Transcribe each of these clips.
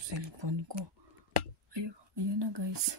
cellphone ko. Ayun na guys.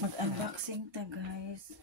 Mag-unboxing ta guys.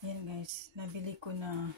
Ayan guys. Nabili ko na.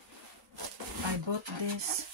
I bought this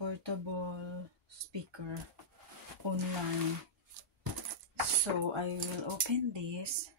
portable speaker online. So I will open this.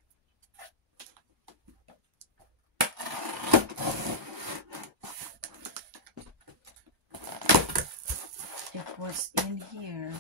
It was in here.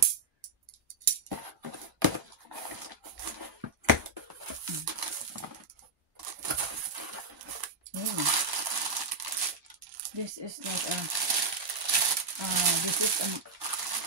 This is like a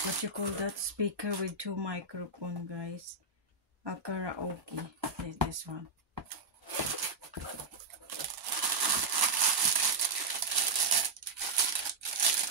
what you call that, speaker with 2 microphone guys. A karaoke. This one.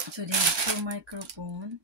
So they have 2 microphone.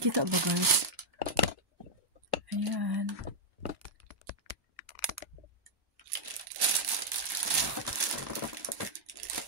Kita ba guys? Ayan.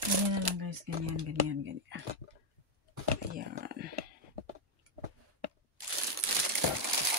Ganyan na lang guys. Ganyan. Ayan.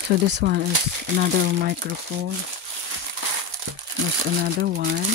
So this one is another microphone. There's another one.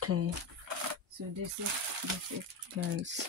Okay, so this is guys.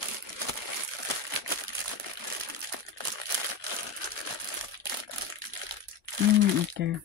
Okay.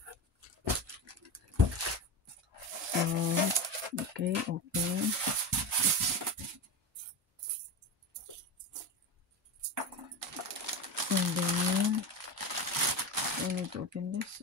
So okay, open. And then I need to open this.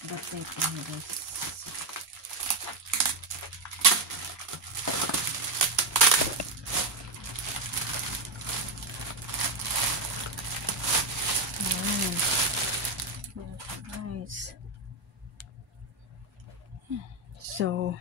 The paper on this. Nice. So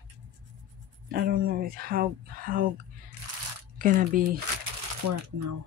I don't know how gonna be work now.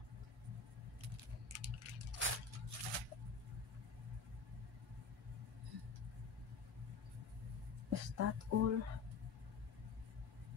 Is that all?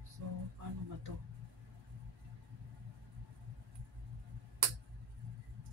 So, paano ba to?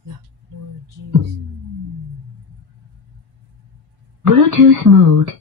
Yeah, Lord jeez. Bluetooth mode.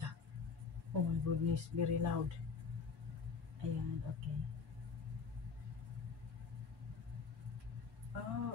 Yeah. Oh my goodness, very loud. Ayan, okay.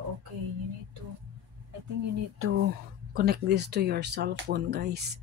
Okay, I think you need to connect this to your cell phone, guys.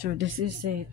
So this is it.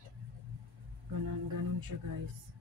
Ganun siya guys.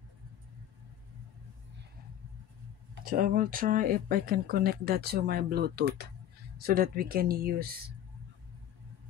So I will try if I can connect that to my Bluetooth so that we can use.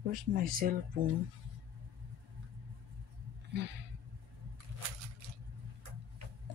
Where's my cell phone?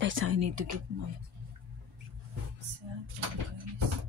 Guys, I need to get my cell phone guys.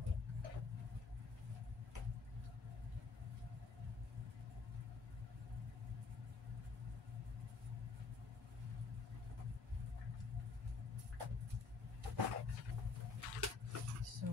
So,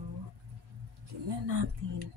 tingnan natin.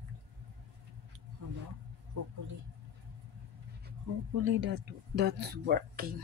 Hello? Hopefully that's working.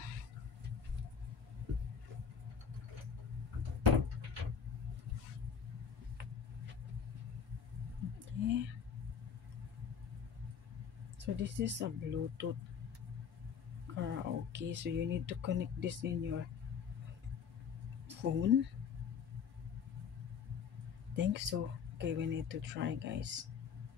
Okay. So this is a Bluetooth karaoke. So you need to connect this in your phone. Think so. Okay, we need to try guys.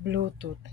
Bluetooth.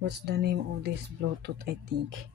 What's the name of this Bluetooth? I think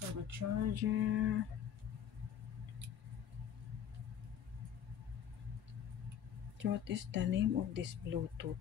have a charger. So what is the name of this Bluetooth?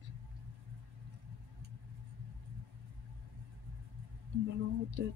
Bluetooth.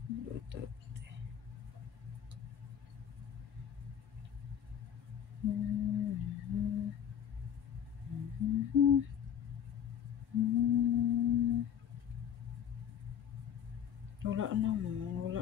Wala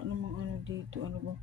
namang ano dito. Ano ba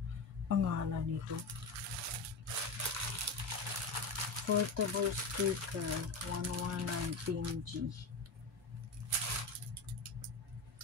pangalan nito? Portable speaker 1119G.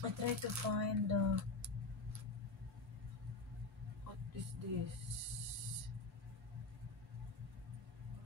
I try to find what is this?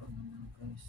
Wala naman guys.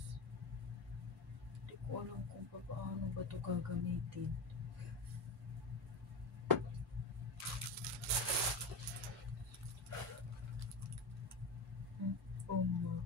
Hindi ko alam kung paano ba ito gagamitin. Oh my.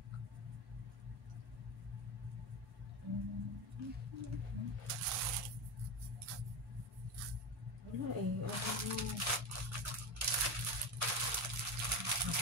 Wala eh.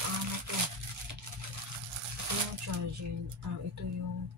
Ano to? Ito yung charging. Ito yung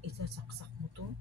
isasaksak mo to.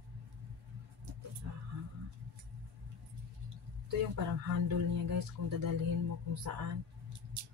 Ito yung parang handle niya guys kung dadalhin mo kung saan.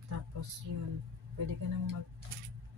Tapos yun. Pwede ka nang mag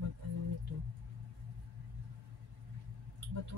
ano nito. But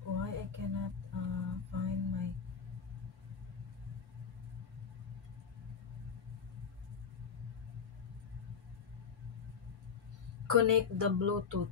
why I cannot find my connect the Bluetooth.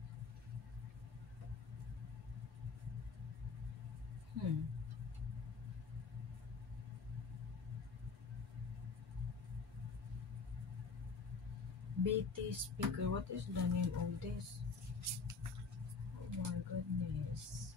BT speaker. What is the name of this? Oh my goodness.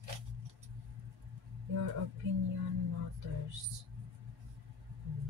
Your opinion matters.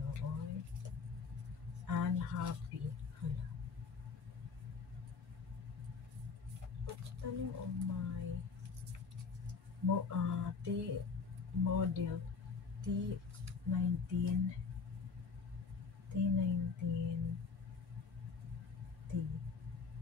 Lord. Unhappy. Hala. What's the name of my model T19 T.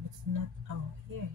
It's not, here.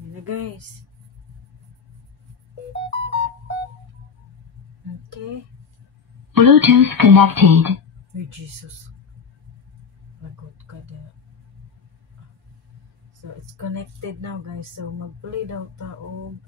Yan guys. Okay. Bluetooth connected. Ay, Jesus. Lagot ka na. So, it's connected now, guys. So, mag-play daw taog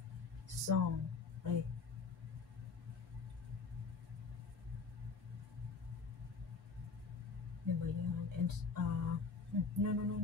song. Ay. Ano ba yan? And, no.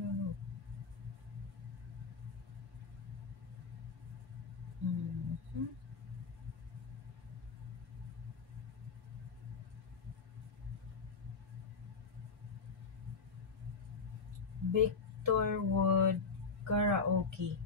Victor Wood Karaoke.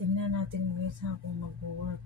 Tingnan natin guys kung mag-work.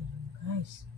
Ayun guys.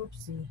Oopsie.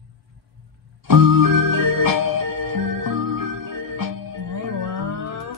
Ay, wow.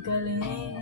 Galing.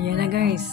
Ayan na guys.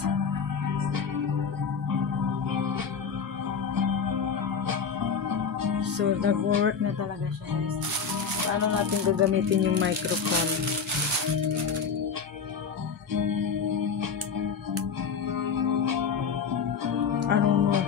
So, nag-work na talaga siya guys. Paano natin gagamitin yung microphone? I don't know.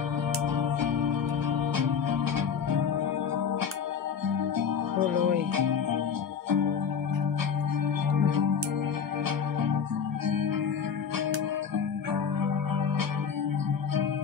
Huloy.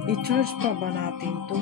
I-charge pa ba natin to?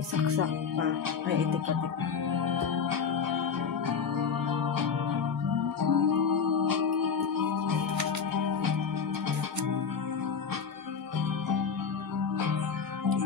Isaksak pa. Ay, itika.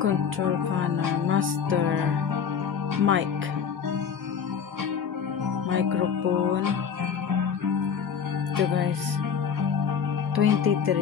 Control panel, master, mic, microphone. Ito guys, 23.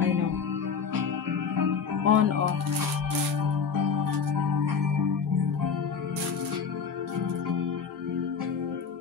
I know. On, off.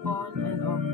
On and off.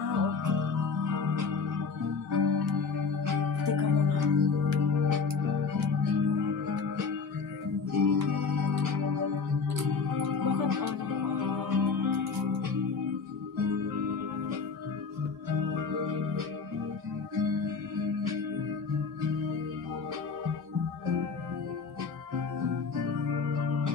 Okay.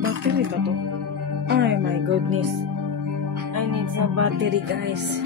Battery ba to? Ay my goodness. I need some battery guys.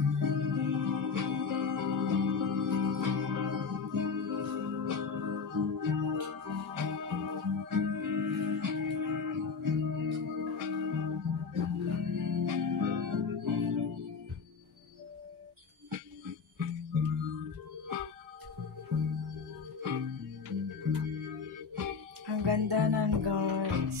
Ang ganda nan guys.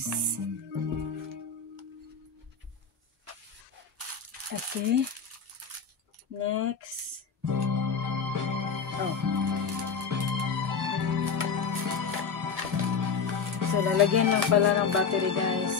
Okay. Next. Oh. So, lalagyan lang pala ng battery guys.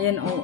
Ayan oh.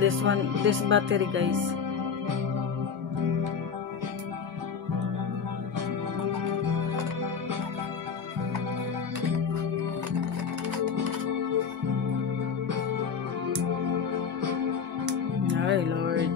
This battery guys. Ay, Lord.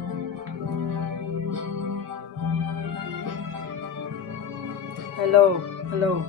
Hello.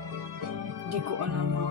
Hindi ko alam mo.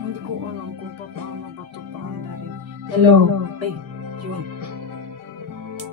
Hindi ko alam kung paano ba ito paandarin. Hello. Ay, yun.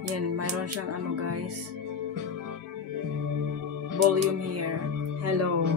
Yan, mayroon siyang ano guys. Volume here. Hello.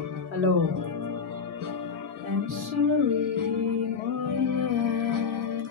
I'm sorry, my love.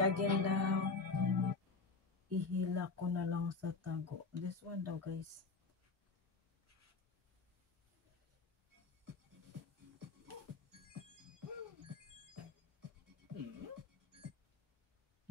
Again daw. Ihila ko na lang sa tago. This one daw guys.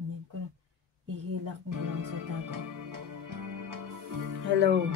Hindi ko na. Ihilak mo lang sa tago. Hello.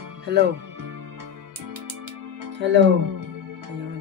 Ayun.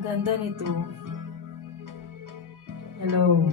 Ganda nito. Hello.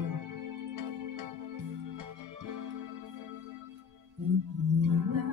Ihilak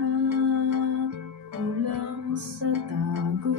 ko lang sa tago.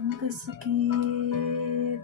Ang kasakit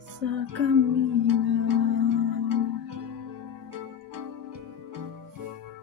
sa kaminan.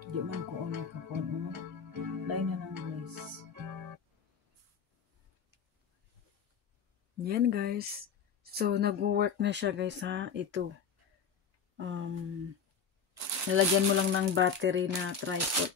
Di man ko ano kapon mo. Lain na lang guys. Yan guys. So nag-work na siya guys ha. Ito. Nalagyan mo lang ng battery na tripod.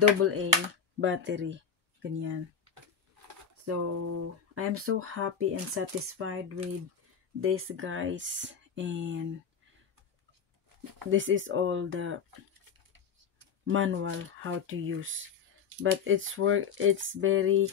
AA battery. Ganyan. So, I am so happy and satisfied with this guys, and this is all the manual how to use, but it's very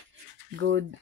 good.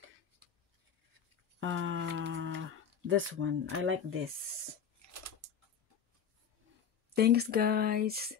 This one, I like this. Thanks guys.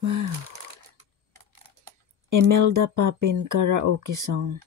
Wow. Imelda Papin karaoke song.